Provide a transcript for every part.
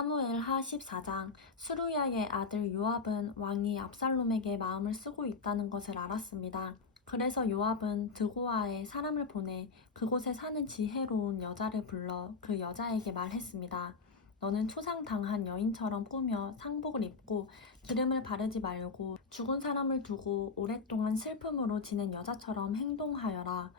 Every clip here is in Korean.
사무엘하 14장. 스루야의 아들 요압은 왕이 압살롬에게 마음을 쓰고 있다는 것을 알았습니다. 그래서 요압은 드고아에 사람을 보내 그곳에 사는 지혜로운 여자를 불러 그 여자에게 말했습니다. 너는 초상당한 여인처럼 꾸며 상복을 입고 기름을 바르지 말고 죽은 사람을 두고 오랫동안 슬픔으로 지낸 여자처럼 행동하여라.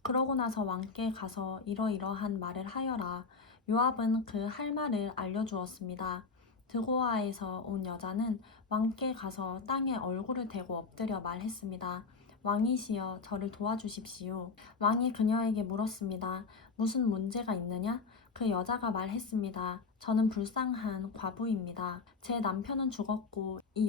그러고 나서 왕께 가서 이러이러한 말을 하여라. 요압은 그 할 말을 알려주었습니다. 드고아에서 온 여자는 왕께 가서 땅에 얼굴을 대고 엎드려 말했습니다. 왕이시여, 저를 도와주십시오. 왕이 그녀에게 물었습니다. 무슨 문제가 있느냐? 그 여자가 말했습니다. 저는 불쌍한 과부입니다. 제 남편은 죽었고 이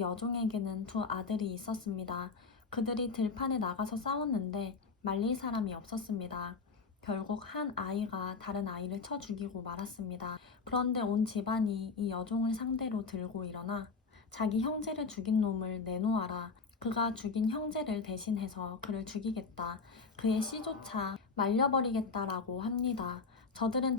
여종에게는 두 아들이 있었습니다. 그들이 들판에 나가서 싸웠는데 말릴 사람이 없었습니다. 결국 한 아이가 다른 아이를 쳐 죽이고 말았습니다. 그런데 온 집안이 이 여종을 상대로 들고 일어나 자기 형제를 죽인 놈을 내놓아라. 그가 죽인 형제를 대신해서 그를 죽이겠다. 그의 씨조차 말려버리겠다라고 합니다. 저들은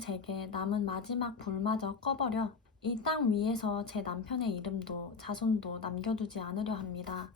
제게 남은 마지막 불마저 꺼버려 이 땅 위에서 제 남편의 이름도 자손도 남겨두지 않으려 합니다.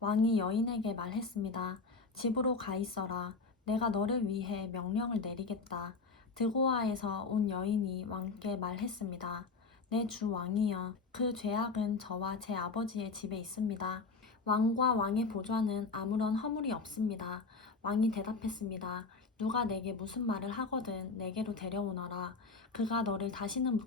왕이 여인에게 말했습니다. 집으로 가 있어라. 내가 너를 위해 명령을 내리겠다. 드고아에서 온 여인이 왕께 말했습니다. 내 주 왕이여, 그 죄악은 저와 제 아버지의 집에 있습니다. 왕과 왕의 보좌는 아무런 허물이 없습니다. 왕이 대답했습니다. 누가 내게 무슨 말을 하거든 내게로 데려오너라. 그가 너를 다시는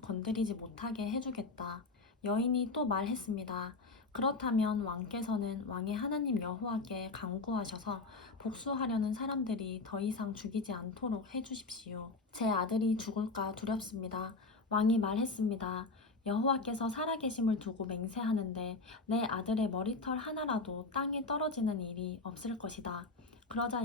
건드리지 못하게 해주겠다. 여인이 또 말했습니다. 그렇다면 왕께서는 왕의 하나님 여호와께 간구하셔서 복수하려는 사람들이 더 이상 죽이지 않도록 해주십시오. 제 아들이 죽을까 두렵습니다. 왕이 말했습니다. 여호와께서 살아계심을 두고 맹세하는데 내 아들의 머리털 하나라도 땅에 떨어지는 일이 없을 것이다. 그러자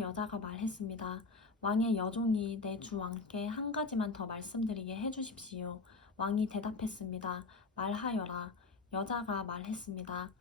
여자가 말했습니다. 왕의 여종이 내 주 왕께 한 가지만 더 말씀드리게 해주십시오. 왕이 대답했습니다. 말하여라. 여자가 말했습니다.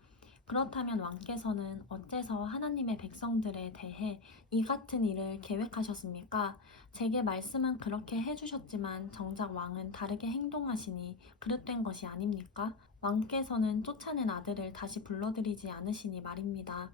그렇다면 왕께서는 어째서 하나님의 백성들에 대해 이 같은 일을 계획하셨습니까? 제게 말씀은 그렇게 해주셨지만 정작 왕은 다르게 행동하시니 그릇된 것이 아닙니까? 왕께서는 쫓아낸 아들을 다시 불러들이지 않으시니 말입니다.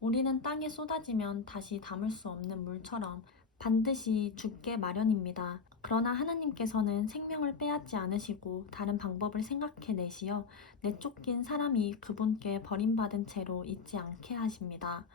우리는 땅에 쏟아지면 다시 담을 수 없는 물처럼 반드시 죽게 마련입니다. 그러나 하나님께서는 생명을 빼앗지 않으시고 다른 방법을 생각해 내시어 내쫓긴 사람이 그분께 버림받은 채로 있지 않게 하십니다.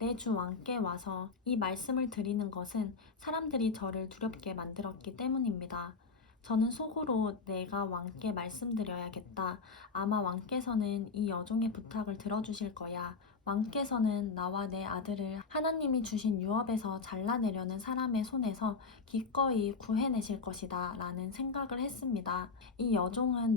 내 주 왕께 와서 이 말씀을 드리는 것은 사람들이 저를 두렵게 만들었기 때문입니다. 저는 속으로 내가 왕께 말씀드려야겠다. 아마 왕께서는 이 여종의 부탁을 들어주실 거야. 왕께서는 나와 내 아들을 하나님이 주신 유업에서 잘라내려는 사람의 손에서 기꺼이 구해내실 것이다 라는 생각을 했습니다. 이 여종은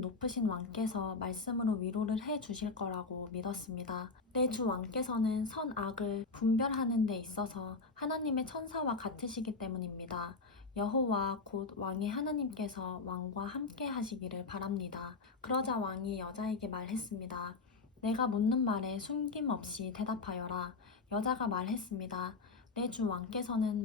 높으신 왕께서 말씀으로 위로를 해 주실 거라고 믿었습니다. 내 주 왕께서는 선악을 분별하는 데 있어서 하나님의 천사와 같으시기 때문입니다. 여호와 곧 왕의 하나님께서 왕과 함께 하시기를 바랍니다. 그러자 왕이 여자에게 말했습니다. 내가 묻는 말에 숨김없이 대답하여라. 여자가 말했습니다. 내 주 왕께서는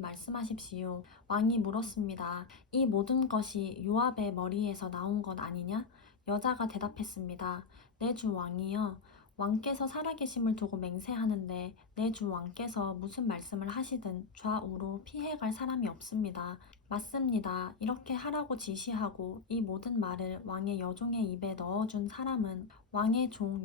말씀하십시오. 왕이 물었습니다. 이 모든 것이 요압의 머리에서 나온 것 아니냐? 여자가 대답했습니다. 내 주 왕이여, 왕께서 살아계심을 두고 맹세하는데 내 주 왕께서 무슨 말씀을 하시든 좌우로 피해갈 사람이 없습니다. 맞습니다. 이렇게 하라고 지시하고 이 모든 말을 왕의 여종의 입에 넣어준 사람은 왕의 종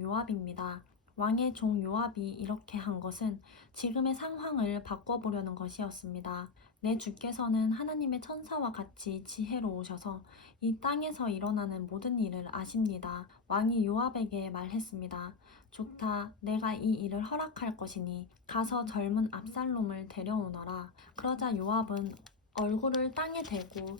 요압입니다. 왕의 종 요압이 이렇게 한 것은 지금의 상황을 바꿔보려는 것이었습니다. 내 주께서는 하나님의 천사와 같이 지혜로우셔서 이 땅에서 일어나는 모든 일을 아십니다. 왕이 요압에게 말했습니다. 좋다. 내가 이 일을 허락할 것이니 가서 젊은 압살롬을 데려오너라. 그러자 요압은 얼굴을 땅에 대고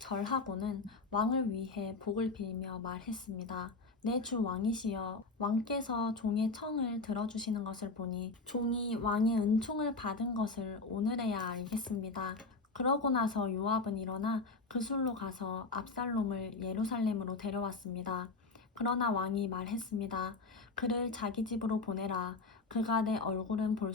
절하고는 왕을 위해 복을 빌며 말했습니다. 내 주 왕이시여, 왕께서 종의 청을 들어주시는 것을 보니 종이 왕의 은총을 받은 것을 오늘에야 알겠습니다. 그러고 나서 요압은 일어나 그술로 가서 압살롬을 예루살렘으로 데려왔습니다. 그러나 왕이 말했습니다. 그를 자기 집으로 보내라. 그가 내 얼굴은 볼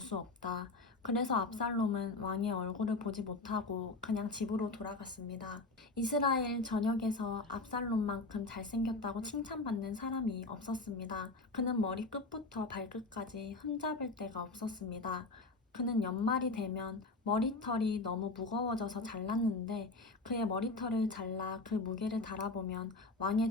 수 없다. 그래서 압살롬은 왕의 얼굴을 보지 못하고 그냥 집으로 돌아갔습니다. 이스라엘 전역에서 압살롬만큼 잘생겼다고 칭찬받는 사람이 없었습니다. 그는 머리끝부터 발끝까지 흠잡을 데가 없었습니다. 그는 연말이 되면 머리털이 너무 무거워져서 잘랐는데 그의 머리털을 잘라 그 무게를 달아보면 왕의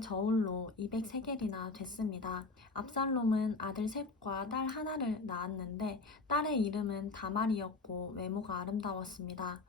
저울로 200세겔이나 됐습니다. 압살롬은 아들 셋과 딸 하나를 낳았는데 딸의 이름은 다말이었고 외모가 아름다웠습니다.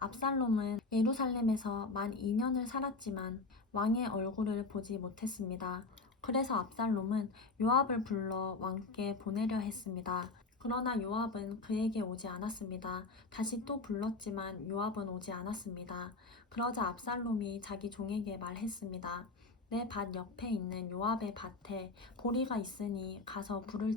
압살롬은 예루살렘에서 만 2년을 살았지만 왕의 얼굴을 보지 못했습니다. 그래서 압살롬은 요압을 불러 왕께 보내려 했습니다. 그러나 요압은 그에게 오지 않았습니다. 다시 또 불렀지만 요압은 오지 않았습니다. 그러자 압살롬이 자기 종에게 말했습니다. 내 밭 옆에 있는 요압의 밭에 보리가 있으니 가서 불을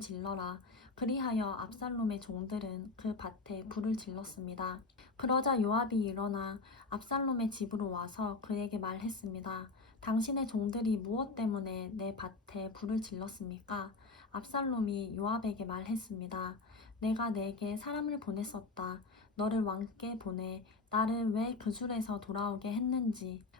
질러라. 그리하여 압살롬의 종들은 그 밭에 불을 질렀습니다. 그러자 요압이 일어나 압살롬의 집으로 와서 그에게 말했습니다. 당신의 종들이 무엇 때문에 내 밭에 불을 질렀습니까? 압살롬이 요압에게 말했습니다. 내가 내게 사람을 보냈었다. 너를 왕께 보내 나를 왜 그 술에서 돌아오게 했는지.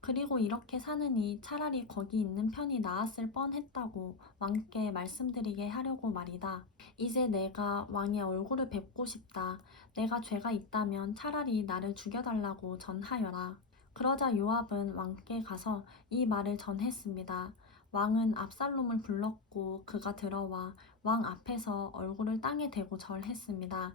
그리고 이렇게 사느니 차라리 거기 있는 편이 나았을 뻔했다고 왕께 말씀드리게 하려고 말이다. 이제 내가 왕의 얼굴을 뵙고 싶다. 내가 죄가 있다면 차라리 나를 죽여달라고 전하여라. 그러자 요압은 왕께 가서 이 말을 전했습니다. 왕은 압살롬을 불렀고 그가 들어와 왕 앞에서 얼굴을 땅에 대고 절했습니다.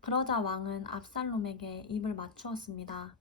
그러자 왕은 압살롬에게 입을 맞추었습니다.